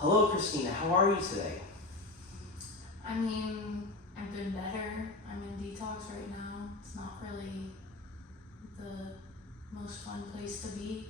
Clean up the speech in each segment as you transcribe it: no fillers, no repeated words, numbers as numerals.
Hello, Christina. How are you today? I mean, I've been better. I'm in detox right now. It's not really the most fun place to be.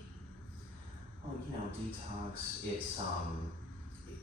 Oh, detox.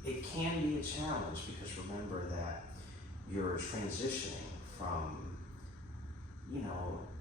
It can be a challenge because remember that you're transitioning from,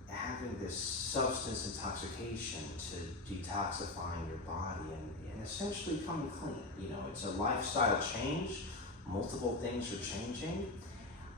having this substance intoxication to detoxifying your body and essentially coming clean. It's a lifestyle change. Multiple things are changing.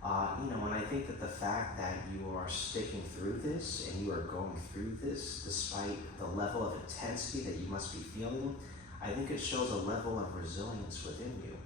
And I think that the fact that you are sticking through this and you are going through this despite the level of intensity that you must be feeling, I think it shows a level of resilience within you.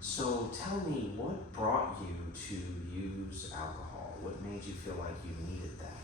So tell me, what brought you to use alcohol? What made you feel like you needed that?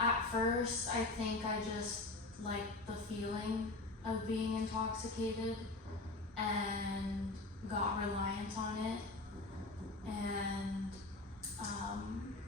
At first, I think I just liked the feeling of being intoxicated and got reliant on it. And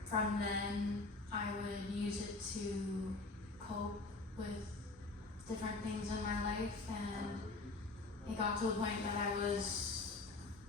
from then, I would use it to cope with different things in my life, and it got to a point that I was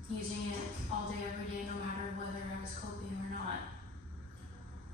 using it all day, every day, no matter whether I was coping or not.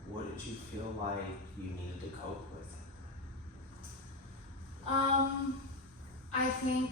What did you feel like you needed to cope with? I think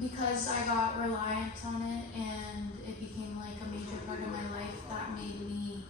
because I got reliant on it and it became like a major part of my life, that made me,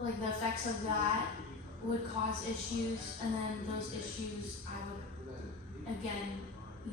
like the effects of that would cause issues, and then those issues I would again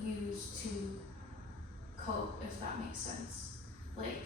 use to cope, if that makes sense. Like,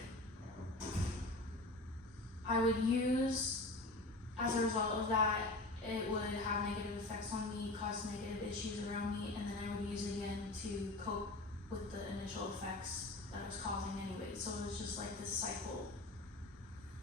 I would use, as a result of that, it would have negative effects on me, cause negative issues around me, and then I would use it again to cope with the initial effects that I was causing anyway. So it was just like this cycle.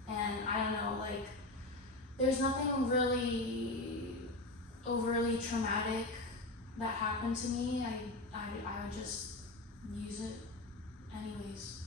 And I don't know, like, there's nothing really overly traumatic that happened to me. I would just use it anyways.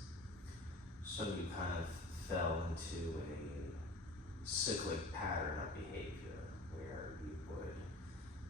So you kind of fell into a cyclic pattern of behavior where you would,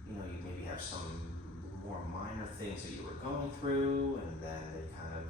you maybe have some more minor things that you were going through, and then they kind of,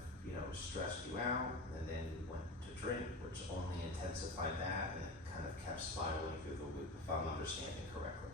stressed you out, and then you went to drink, which only intensified that, and it kind of kept spiraling through the loop, if I'm understanding correctly.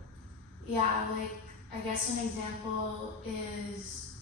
Yeah, like, I guess an example is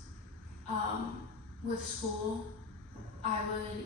with school. I would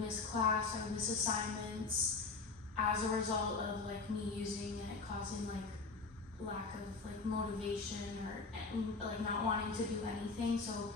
miss class, I would miss assignments as a result of like me using it, causing like lack of like motivation or like not wanting to do anything. So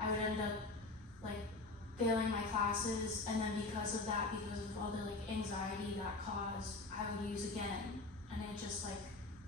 I would end up like failing my classes, and then because of that, because of all the like anxiety that caused, I would use again, and it just like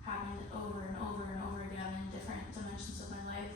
happened over and over and over again in different dimensions of my life.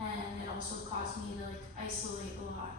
And it also caused me to like isolate a lot,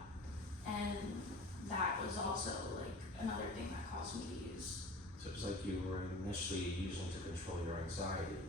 and that was also like another thing that caused me to use. So it was like you were initially using to control your anxiety,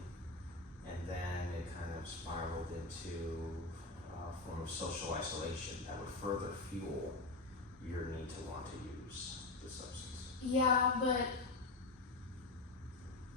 and then it kind of spiraled into a form of social isolation that would further fuel your need to want to use the substance. Yeah, but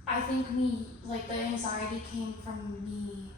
I think the anxiety came from me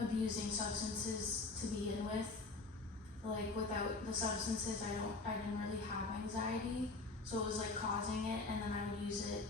abusing substances to begin with. Like, without the substances, I didn't really have anxiety, so it was like causing it, and then I would use it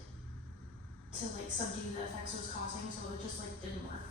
to like subdue the effects it was causing, so it just like didn't work.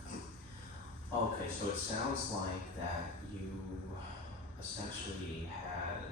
Okay, so it sounds like that you essentially had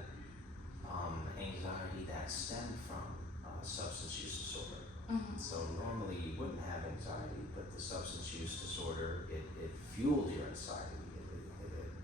anxiety that stemmed from substance use disorder. Mm-hmm. So normally you wouldn't have anxiety, but the substance use disorder, it fueled your anxiety,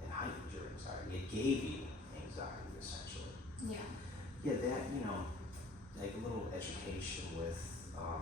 it heightened your anxiety, it gave you anxiety essentially. Yeah. Yeah, that, like a little education with,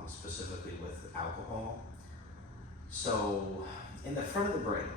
specifically with alcohol. So in the front of the brain,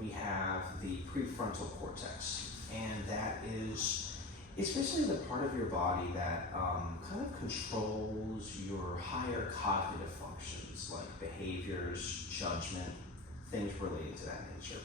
we have the prefrontal cortex, and that is, it's basically the part of your body that kind of controls your higher cognitive functions, like behaviors, judgment, things relating to that nature.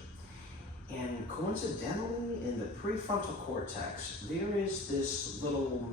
And coincidentally, in the prefrontal cortex, there is this little,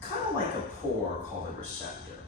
kind of like a pore called a receptor.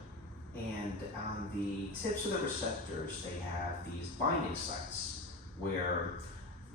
And on the tips of the receptors, they have these binding sites where,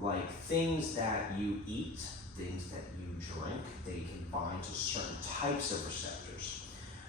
like, things that you eat, things that you drink, they can bind to certain types of receptors.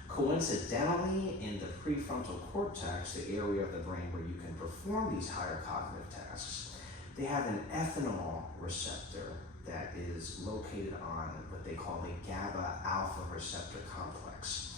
Coincidentally, in the prefrontal cortex, the area of the brain where you can perform these higher cognitive tasks, they have an ethanol receptor that is located on what they call the GABA alpha receptor complex.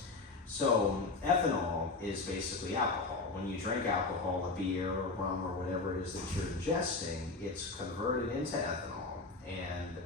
So ethanol is basically alcohol. When you drink alcohol, a beer or rum or whatever it is that you're ingesting, it's converted into ethanol. And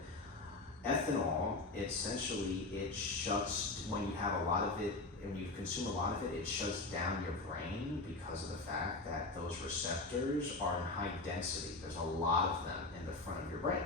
ethanol, essentially, it shuts, when you have a lot of it, when you consume a lot of it, it shuts down your brain because of the fact that those receptors are in high density. There's a lot of them in the front of your brain.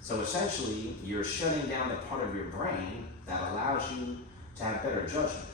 So essentially, you're shutting down the part of your brain that allows you to have better judgment.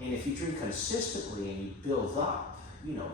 And if you drink consistently and you build up,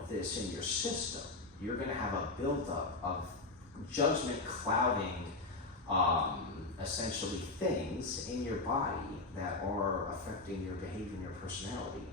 this in your system, you're going to have a buildup of judgment clouding, essentially, things in your body that are affecting your behavior and your personality.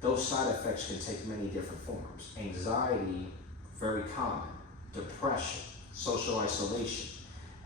Those side effects can take many different forms. Anxiety, very common. Depression, social isolation.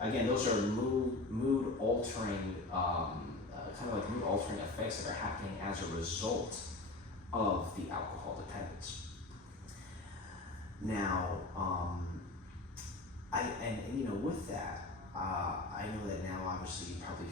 Again, those are mood altering, kind of like mood altering effects that are happening as a result of the alcohol dependence. Now, with that, I know that now obviously you probably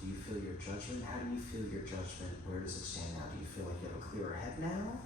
do you feel your judgment? How do you feel your judgment? Where does it stand now? Do you feel like you have a clearer head now?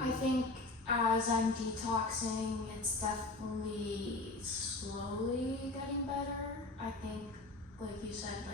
I think as I'm detoxing, it's definitely slowly getting better. I think, like you said,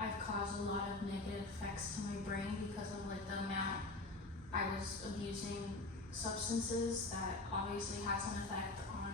I've caused a lot of negative effects to my brain because of the amount I was abusing substances. That obviously has an effect on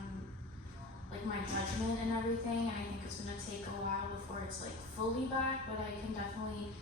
my judgment and everything, and I think it's gonna take a while before it's fully back, but I can definitely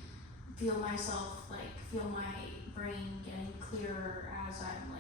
feel myself, feel my brain getting clearer as I'm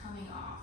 coming off,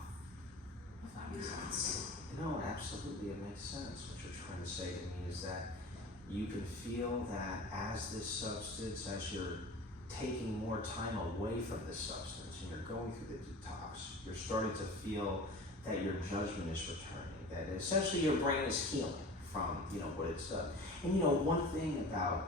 if that makes sense. No, absolutely, it makes sense. What you're trying to say to me is that you can feel that as this substance, as you're taking more time away from this substance and you're going through the detox, you're starting to feel that your judgment is returning, that essentially your brain is healing from what it's done. And one thing about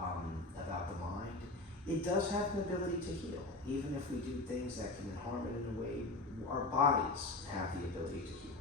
the mind, it does have an ability to heal. Even if we do things that can harm it in a way, our bodies have the ability to heal.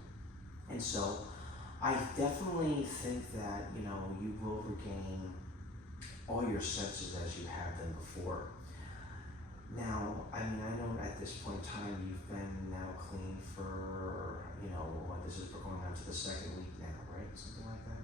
And so I definitely think that you will regain all your senses as you have them before. Now, I know at this point in time you've been now clean for, we're going on to the second week now, right? Something like that.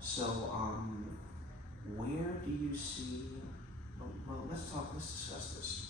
So, where do you see, let's discuss this.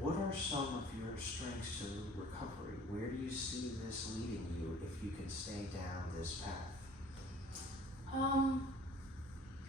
What are some of your strengths to recovery? Where do you see this leading you if you can stay down this path?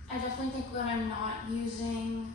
I definitely think when I'm not using,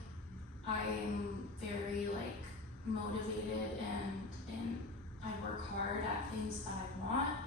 I'm very motivated and I work hard at things that I want.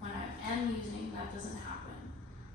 When I am using, that doesn't happen.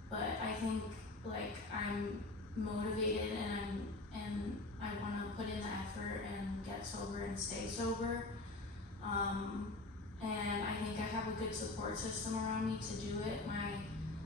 But I think I'm motivated and I want to put in the effort and get sober and stay sober. And I think I have a good support system around me to do it. My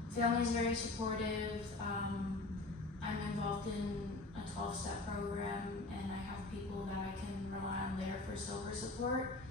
family's very supportive. I'm involved in a 12-step program and I have people that I can rely on there for sober support.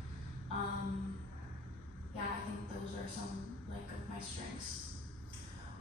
I think those are some of my strengths.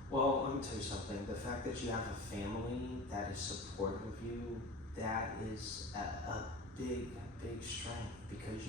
Well, let me tell you something. The fact that you have a family that is supportive of you, that is a big, big strength. Because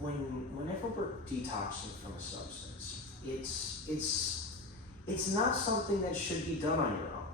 whenever we're detoxing from a substance, it's not something that should be done on your own.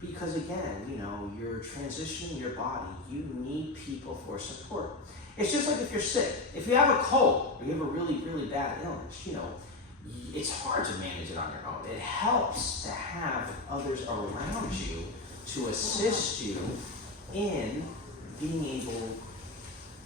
Because again, you're transitioning your body. You need people for support. It's just like if you're sick. If you have a cold or you have a really, really bad illness, it's hard to manage it on your own. It helps to have others around you to assist you in being able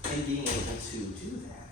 to do that.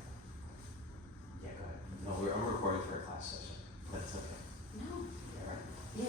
Yeah, go ahead. No, I'm recording for a class session, but it's okay. No. Yeah, right?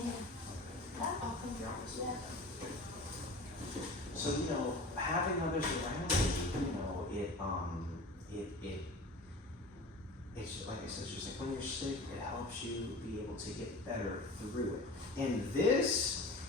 Yeah. I'll think you're almost there. So, having like I said, it's just like when you're sick, it helps you be able to get better through it. And this,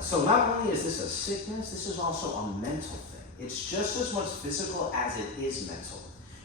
so not only is this a sickness, this is also a mental thing. It's just as much physical as it is mental.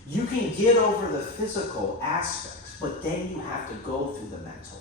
You can get over the physical aspects, but then you have to go through the mental.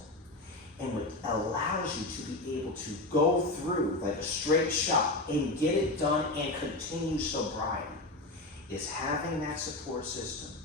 And what allows you to be able to go through like a straight shot and get it done and continue sobriety is having that support system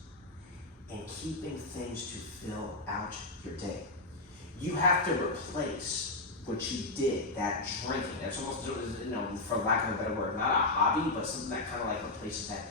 and keeping things to fill out your day. You have to replace what you did, that drinking. That's almost, for lack of a better word, not a hobby, but something that kind of like replaces that.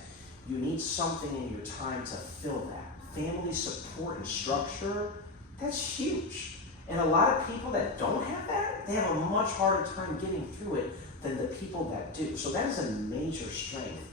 You need something in your time to fill that. Family support and structure, that's huge. And a lot of people that don't have that, they have a much harder time getting through it than the people that do. So that is a major strength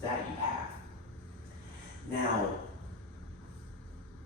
that you have. Now,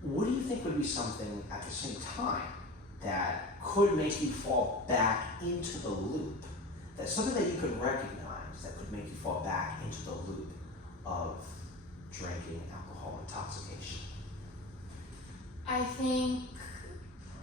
what do you think would be something at the same time that could make you fall back into the loop? That's something that you could recognize that could make you fall back into the loop of drinking, alcohol, intoxication? I think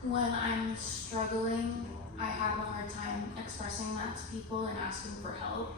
when I'm struggling, I have a hard time expressing that to people and asking for help.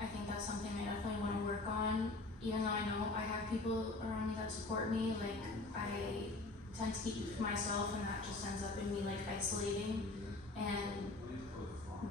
I think that's something I definitely want to work on. Even though I know I have people around me that support me, like I tend to keep to myself, and that just ends up in me like isolating, and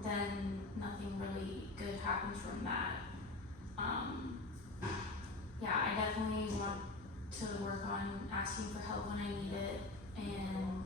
then nothing really good happens from that. Yeah, I definitely want to work on asking for help when I need it and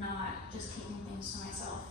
not just keeping things to myself.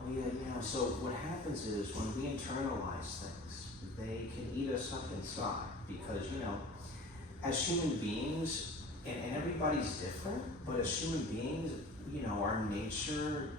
Oh yeah, so what happens is when we internalize things, they can eat us up inside because, as human beings, and everybody's different, but as human beings, our nature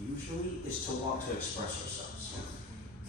usually is to want to express ourselves.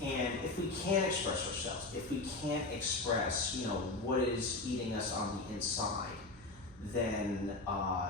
And if we can't express ourselves, if we can't express, what is eating us on the inside, then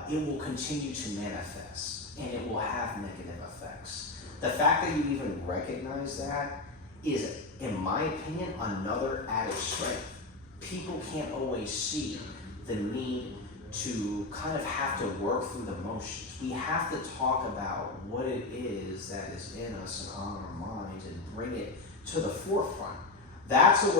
it will continue to manifest and it will have negative effects. The fact that you even recognize that is, in my opinion, another added strength. People can't always see the need to kind of have to work through the motions. We have to talk about what it is that is in us and on our minds and bring it to the forefront. That's a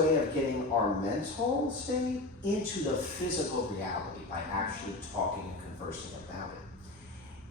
way of getting our mental state into the physical reality by actually talking and conversing about it.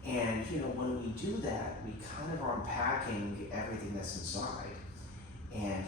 And when we do that, we kind of are unpacking everything that's inside. And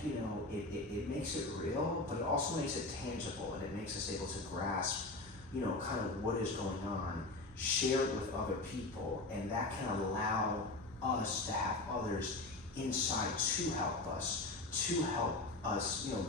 it makes it real, but it also makes it tangible, and it makes us able to grasp kind of what is going on, share it with other people, and that can allow us to have others inside to help us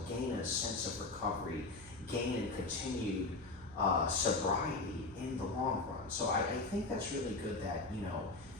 gain a sense of recovery, gain and continued sobriety in the long run. So I think that's really good that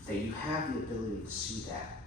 that you have the ability to see that.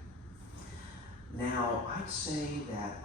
Now I'd say that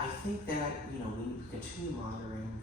I think that we continue monitoring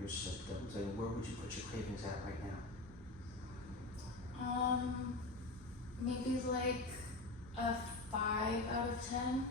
your symptoms. And where would you put your cravings at right now? Maybe like a 5 out of 10.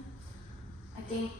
I think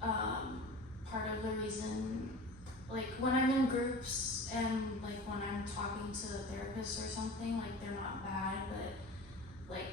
part of the reason, like when I'm in groups and like when I'm talking to a therapist or something, like they're not bad, but like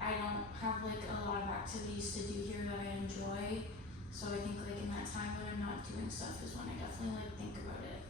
I don't have like a lot of activities to do here that I enjoy. So I think like in that time when I'm not doing stuff is when I definitely like think about it.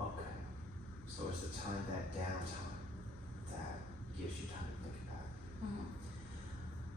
Okay. So it's the time, that downtime, that gives you time to think about it. Mm-hmm.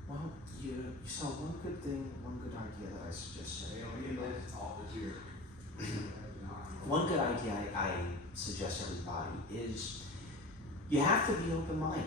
Well, you saw one good idea that I suggested. One good idea I suggest everybody is you have to be open-minded.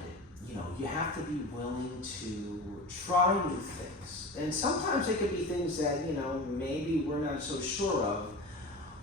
You have to be willing to try new things. And sometimes it could be things that, maybe we're not so sure of,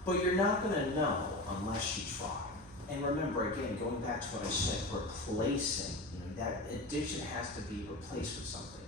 but you're not going to know unless you try. And remember, again, going back to what I said, replacing, that addiction has to be replaced with something.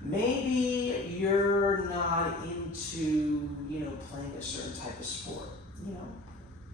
Maybe you're not into, playing a certain type of sport,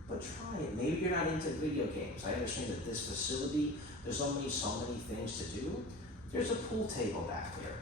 but try it. Maybe you're not into video games. I understand that this facility, there's only so many things to do. There's a pool table back there.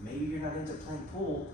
Maybe you're not into playing pool,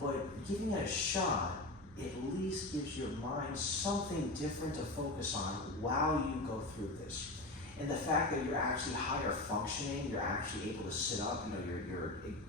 but giving it a shot at least gives your mind something different to focus on while you go through this. And the fact that you're actually higher functioning, you're actually able to sit up,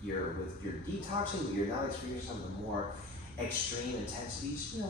you're with your detoxing, but you're not experiencing some of the more extreme intensities,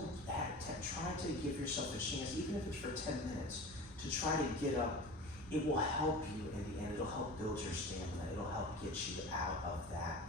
try to give yourself a chance, even if it's for 10 minutes, to try to get up. It will help you in the end. It'll help build your stamina. It'll help get you out of that,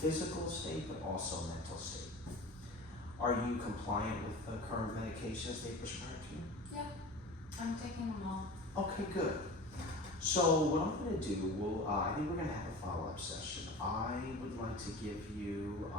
physical state, but also mental state. Are you compliant with the current medications they prescribe to you? Yeah, I'm taking them all. Okay, good. So what I'm going to do, I think we're going to have a follow-up session. I would like to give you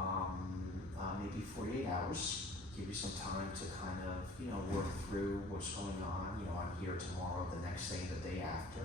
maybe 48 hours, give you some time to kind of, work through what's going on. I'm here tomorrow, the next day, the day after.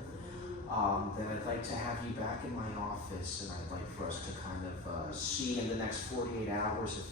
Then I'd like to have you back in my office, and I'd like for us to kind of see in the next 48 hours if,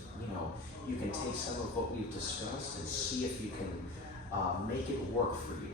you can take some of what we've discussed and see if you can make it work for you.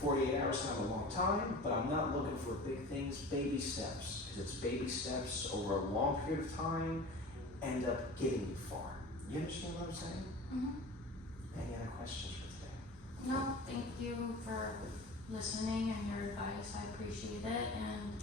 48 hours is not a long time, but I'm not looking for big things, baby steps. Because it's baby steps over a long period of time end up getting you far. You understand what I'm saying? Mm-hmm. Any other questions for today? No, thank you for listening and your advice. I appreciate it, and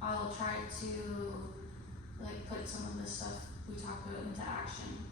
I'll try to put some of the stuff we talked about into action.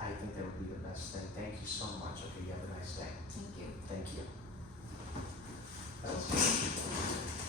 I think that would be the best thing. Thank you so much. Okay, you have a nice day. Thank you. Thank you. That was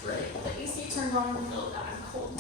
great. The AC turned on in the middle of that cold.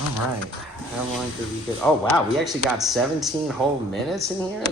All right. How long did we get? Oh, wow. We actually got 17 whole minutes in here.